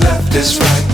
what's left is right.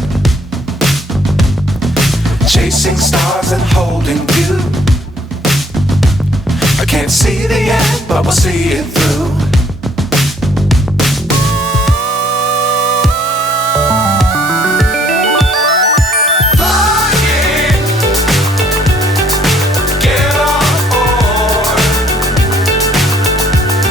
Chasing stars and holding you. I can't see the end, but we'll see it through.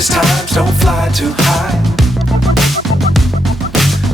Times don't fly too high.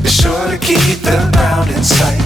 Be sure to keep the ground in sight.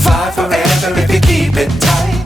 Fly forever if you keep it tight.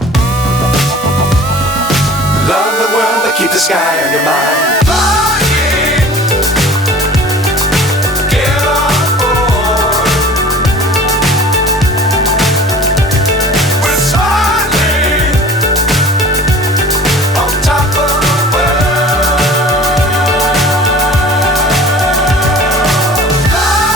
Love the world but keep the sky on your mind.